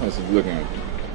offense is looking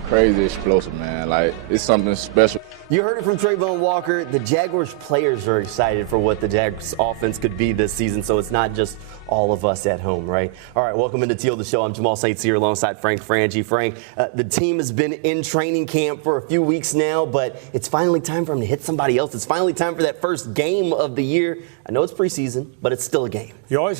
crazy explosive, man. Like, it's something special. You heard it from Trayvon Walker. The Jaguars players are excited for what the Jaguars offense could be this season, so it's not just all of us at home, right? All right, welcome into Teal, the show. I'm Jamal Saints here alongside Frank Frangie. Frank, the team has been in training camp for a few weeks now, but it's finally time for them to hit somebody else. It's finally time for that first game of the year. I know it's preseason, but it's still a game. You always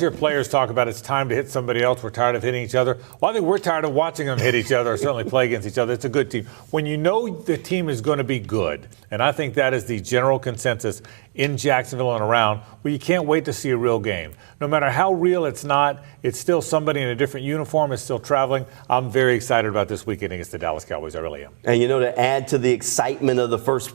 hear players talk about it's time to hit somebody else. We're tired of hitting each other. Well, I think we're tired of watching them hit each other or certainly play against each other. It's a good team. When you know the team is going to be good, and I think that is the general consensus in Jacksonville and around, well, you can't wait to see a real game. No matter how real it's not, it's still somebody in a different uniform is still traveling. I'm very excited about this weekend against the Dallas Cowboys. I really am. And, you know, to add to the excitement of the first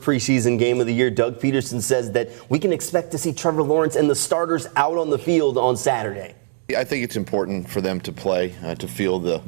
preseason game of the year, Doug Peterson says that we can expect to see Trevor Lawrence and the starters out on the field on Saturday. I think it's important for them to play, to feel the,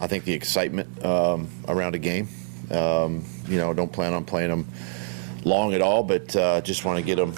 I think the excitement around a game. Don't plan on playing them long at all, but just want to get them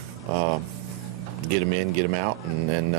in, get them out, and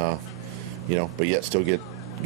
but yet still get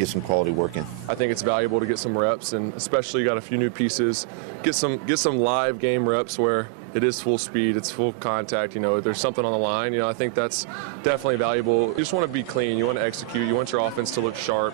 some quality work in. I think it's valuable to get some reps, and especially you got a few new pieces. Get some live game reps where it is full speed, it's full contact. There's something on the line. I think that's definitely valuable. You just want to be clean. You want to execute. You want your offense to look sharp.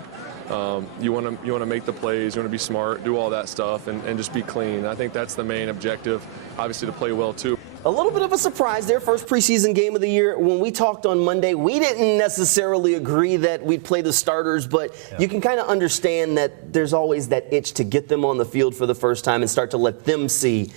You want to make the plays. You want to be smart, do all that stuff, and just be clean. I think that's the main objective. Obviously, to play well too. A little bit of a surprise there, first preseason game of the year. When we talked on Monday, we didn't necessarily agree that we'd play the starters, but you can kind of understand that there's always that itch to get them on the field for the first time and start to let them see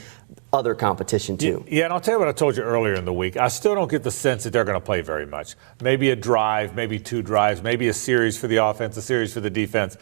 other competition too. Yeah, and I'll tell you what I told you earlier in the week. I still don't get the sense that they're going to play very much. Maybe a drive, maybe two drives, maybe a series for the offense, a series for the defense.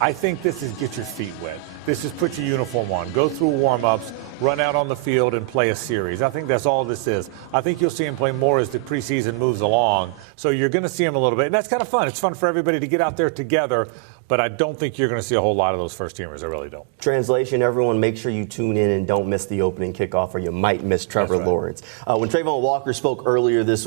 I think this is get your feet wet. This is put your uniform on, go through warm-ups, run out on the field and play a series. I think that's all this is. I think you'll see him play more as the preseason moves along. So you're going to see him a little bit. And that's kind of fun. It's fun for everybody to get out there together. But I don't think you're going to see a whole lot of those first-teamers. I really don't. Translation, everyone, make sure you tune in and don't miss the opening kickoff or you might miss Trevor Lawrence. When Trayvon Walker spoke earlier this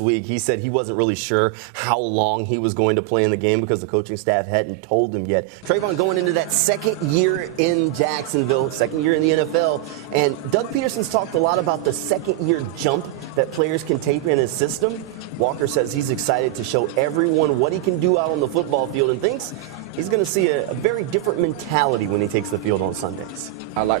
week, he said he wasn't really sure how long he was going to play in the game because the coaching staff hadn't told him yet. Trayvon going into that second year in Jacksonville, second year in the NFL, and Doug Peterson's talked a lot about the second-year jump that players can take in his system. Walker says he's excited to show everyone what he can do out on the football field and thinks he's going to see a very different mentality when he takes the field on Sundays. I like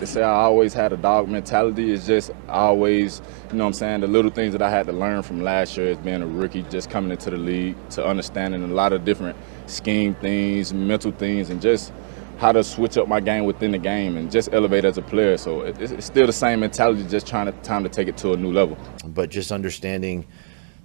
to say I always had a dog mentality. It's just I always, the little things that I had to learn from last year as being a rookie, just coming into the league, to understanding a lot of different scheme things, mental things, and just how to switch up my game within the game and just elevate as a player. So it's still the same mentality, just time to take it to a new level. But just understanding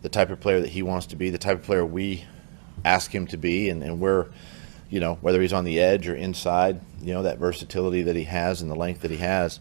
the type of player that he wants to be, the type of player we ask him to be, and we're, whether he's on the edge or inside, that versatility that he has and the length that he has,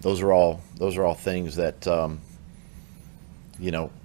those are all things that,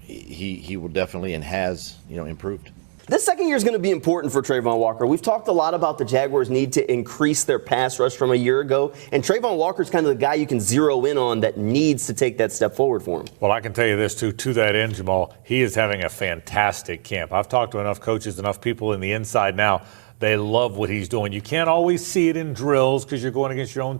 he will definitely and has, improved. This second year is going to be important for Trayvon Walker. We've talked a lot about the Jaguars' need to increase their pass rush from a year ago, and Trayvon Walker's kind of the guy you can zero in on that needs to take that step forward for him. Well, I can tell you this, too. To that end, Jamal, he is having a fantastic camp. I've talked to enough coaches, enough people in the inside now. They love what he's doing. You can't always see it in drills because you're going against your own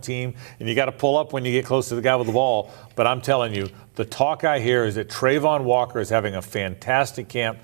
team, and you got to pull up when you get close to the guy with the ball. But I'm telling you, the talk I hear is that Trayvon Walker is having a fantastic camp,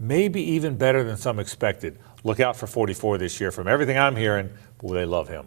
maybe even better than some expected. Look out for 44 this year. From everything I'm hearing, boy, they love him.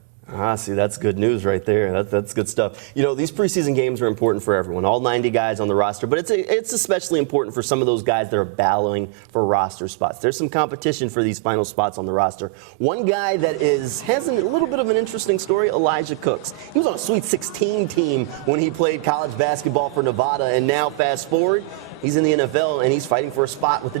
See, that's good news right there. That's good stuff. These preseason games are important for everyone, all 90 guys on the roster, but it's especially important for some of those guys that are battling for roster spots. There's some competition for these final spots on the roster. One guy that has a little bit of an interesting story, Elijah Cooks. He was on a Sweet 16 team when he played college basketball for Nevada, and now fast forward, he's in the NFL and he's fighting for a spot with the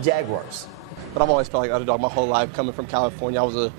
Jaguars. But I've always felt like underdog my whole life. Coming from California, I was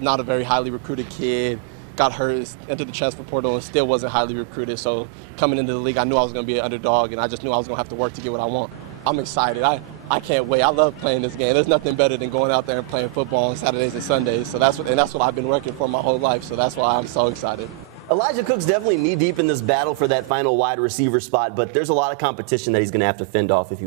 not a very highly recruited kid. Got hurt, entered the transfer portal, and still wasn't highly recruited. So coming into the league, I knew I was going to be an underdog, and I just knew I was going to have to work to get what I want. I'm excited. I can't wait. I love playing this game. There's nothing better than going out there and playing football on Saturdays and Sundays. So that's what I've been working for my whole life. So that's why I'm so excited. Elijah Cook's definitely knee-deep in this battle for that final wide receiver spot, but there's a lot of competition that he's going to have to fend off if he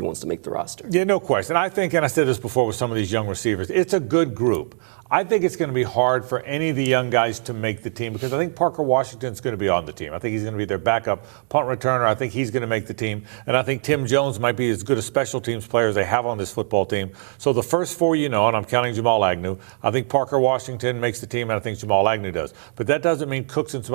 wants to make the roster. Yeah, no question. I think, and I said this before with some of these young receivers, it's a good group. I think it's going to be hard for any of the young guys to make the team because I think Parker Washington's going to be on the team. I think he's going to be their backup punt returner. I think he's going to make the team. And I think Tim Jones might be as good a special teams player as they have on this football team. So the first four and I'm counting Jamal Agnew, I think Parker Washington makes the team, and I think Jamal Agnew does. But that doesn't mean Cooks and some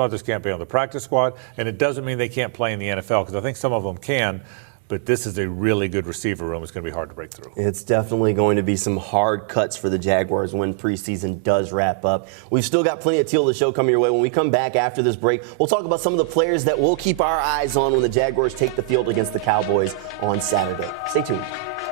others can't be on the practice squad, and it doesn't mean they can't play in the NFL because I think some of them can. But this is a really good receiver room. It's going to be hard to break through. It's definitely going to be some hard cuts for the Jaguars when preseason does wrap up. We've still got plenty of Teal the show coming your way. When we come back after this break, we'll talk about some of the players that we'll keep our eyes on when the Jaguars take the field against the Cowboys on Saturday. Stay tuned.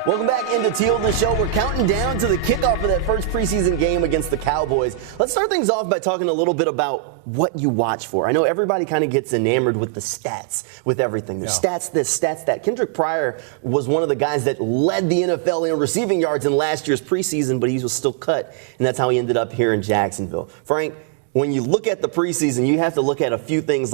Welcome back into Teal the show. We're counting down to the kickoff of that first preseason game against the Cowboys. Let's start things off by talking a little bit about what you watch for. I know everybody kind of gets enamored with the stats, with everything. There's stats this, stats that. Kendrick Pryor was one of the guys that led the NFL in receiving yards in last year's preseason, but he was still cut, and that's how he ended up here in Jacksonville. Frank, when you look at the preseason, you have to look at a few things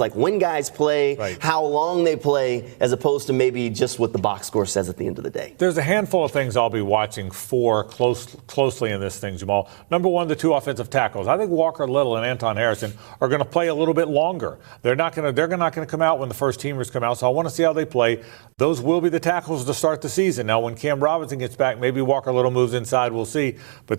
like when guys play, how long they play, as opposed to maybe just what the box score says at the end of the day. There's a handful of things I'll be watching for closely in this thing, Jamal. Number one, the two offensive tackles. I think Walker Little and Anton Harrison are going to play a little bit longer. They're not going to come out when the first teamers come out, so I want to see how they play. Those will be the tackles to start the season. Now, when Cam Robinson gets back, maybe Walker Little moves inside. We'll see. But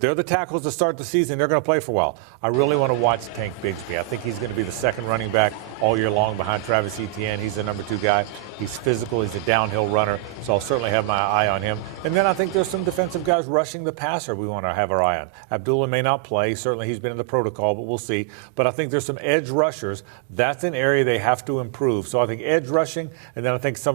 they're the tackles to start the season. They're going to play for a while. I really want to watch Tank Bigsby. I think he's going to be the second running back all year long behind Travis Etienne. He's the number 2 guy. He's physical. He's a downhill runner, so I'll certainly have my eye on him. And then I think there's some defensive guys rushing the passer we want to have our eye on. Abdullah may not play. Certainly he's been in the protocol, but we'll see. But I think there's some edge rushers. That's an area they have to improve. So I think edge rushing, and then I think some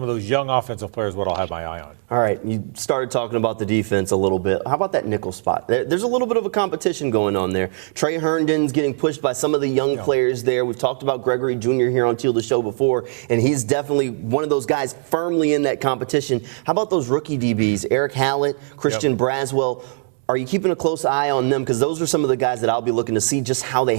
of those young offensive players what I'll have my eye on. All right, you started talking about the defense a little bit. How about that nickel spot? There's a little bit of a competition going on there. Trey Herndon's getting pushed by some of the young players there. We've talked about Gregory Jr. here on Teal the Show before, and he's definitely one of those guys firmly in that competition. How about those rookie DBs, Eric Hallett, Christian Braswell? Are you keeping a close eye on them? Because those are some of the guys that I'll be looking to see just how they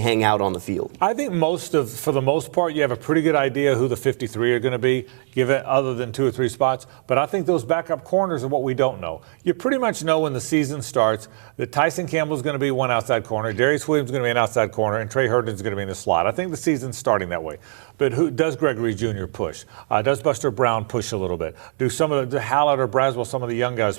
hang out on the field. I think for the most part, you have a pretty good idea who the 53 are going to be, given other than 2 or 3 spots. But I think those backup corners are what we don't know. You pretty much know when the season starts that Tyson Campbell's going to be one outside corner, Darius Williams is going to be an outside corner, and Trey Herndon's going to be in the slot. I think the season's starting that way. But who does Gregory Jr. push? Does Buster Brown push a little bit? Do some of the Hallett or Braswell, some of the young guys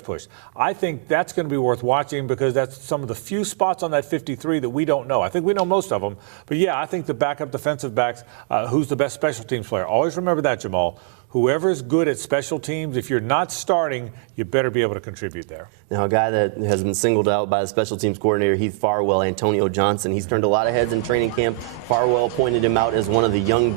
push? I think that's going to be worth watching because that's some of the few spots on that 53 that we don't know. I think we know most of them. But, yeah, I think the backup defensive backs, who's the best special teams player? Always remember that, Jamal. Whoever is good at special teams, if you're not starting, you better be able to contribute there. Now, a guy that has been singled out by the special teams coordinator, Heath Farwell, Antonio Johnson. He's turned a lot of heads in training camp. Farwell pointed him out as one of the young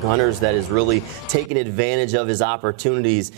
gunners that is really taking advantage of his opportunities.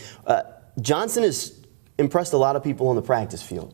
Johnson has impressed a lot of people on the practice field,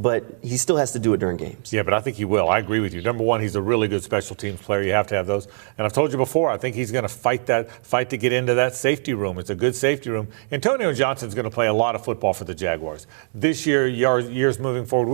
but he still has to do it during games. Yeah, but I think he will. I agree with you. Number one, he's a really good special teams player. You have to have those. And I've told you before, I think he's going to fight to get into that safety room. It's a good safety room. Antonio Johnson's going to play a lot of football for the Jaguars. This year, years moving forward,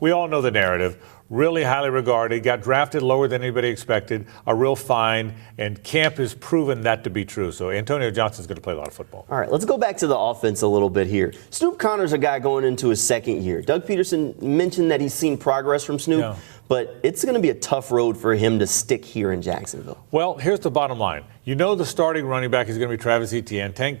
we all know the narrative. Really highly regarded, got drafted lower than anybody expected, a real find, and camp has proven that to be true. So Antonio Johnson's going to play a lot of football. All right, let's go back to the offense a little bit here. Snoop Connor's a guy going into his second year. Doug Peterson mentioned that he's seen progress from Snoop, but it's going to be a tough road for him to stick here in Jacksonville. Well, here's the bottom line. You know the starting running back is going to be Travis Etienne. Tank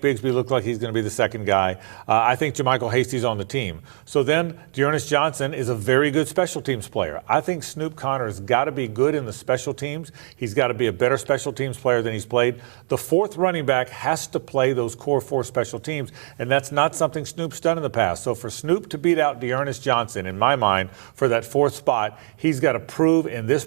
Bigsby looked like he's going to be the second guy. I think JaMychal Hasty's on the team. So then Dearness Johnson is a very good special teams player. I think Snoop Connor's got to be good in the special teams. He's got to be a better special teams player than he's played. The fourth running back has to play those core 4 special teams, and that's not something Snoop's done in the past. So for Snoop to beat out Dearness Johnson, in my mind, for that 4th spot, he's got to prove in this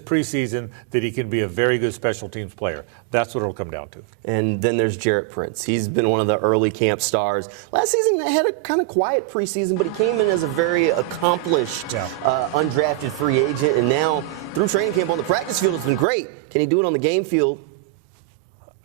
preseason that he can be a very good special teams player. That's what it'll come down to. And then there's Jarrett Prince. He's been one of the early camp stars. Last season, they had a kind of quiet preseason, but he came in as a very accomplished, undrafted free agent. And now, through training camp on the practice field, it's been great. Can he do it on the game field?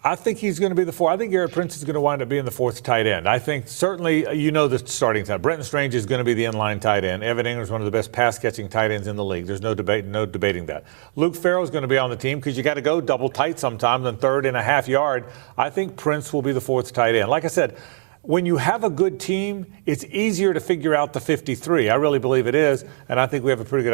I think he's going to be the 4th. I think Garrett Prince is going to wind up being the 4th tight end. I think certainly the starting tight. Brenton Strange is going to be the inline tight end. Evan Ingram's one of the best pass-catching tight ends in the league. There's no debating that. Luke Farrell is going to be on the team because you got to go double tight sometimes on 3rd and a half yard. I think Prince will be the 4th tight end. Like I said, when you have a good team, it's easier to figure out the 53. I really believe it is, and I think we have a pretty good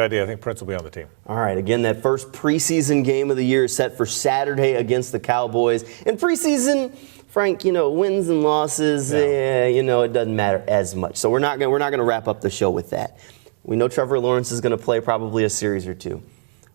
idea. I think Prince will be on the team. All right, again, that first preseason game of the year is set for Saturday against the Cowboys. And preseason, Frank, wins and losses, it doesn't matter as much. So we're not going to wrap up the show with that. We know Trevor Lawrence is going to play probably a series or two.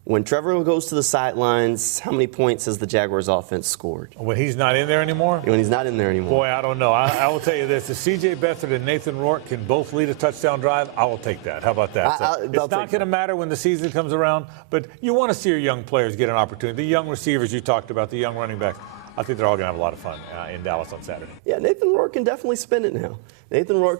When Trevor goes to the sidelines, how many points has the Jaguars offense scored? When he's not in there anymore? When he's not in there anymore. Boy, I don't know. I will tell you this. If C.J. Beathard and Nathan Rourke can both lead a touchdown drive, I will take that. How about that? It's not going to matter when the season comes around, but you want to see your young players get an opportunity. The young receivers you talked about, the young running backs, I think they're all going to have a lot of fun in Dallas on Saturday. Yeah, Nathan Rourke can definitely spin it now. Nathan Rourke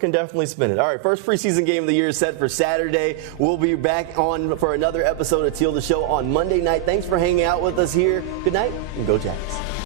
can definitely spin it. All right, first preseason game of the year is set for Saturday. We'll be back on for another episode of Teal the Show on Monday night. Thanks for hanging out with us here. Good night and go Jags.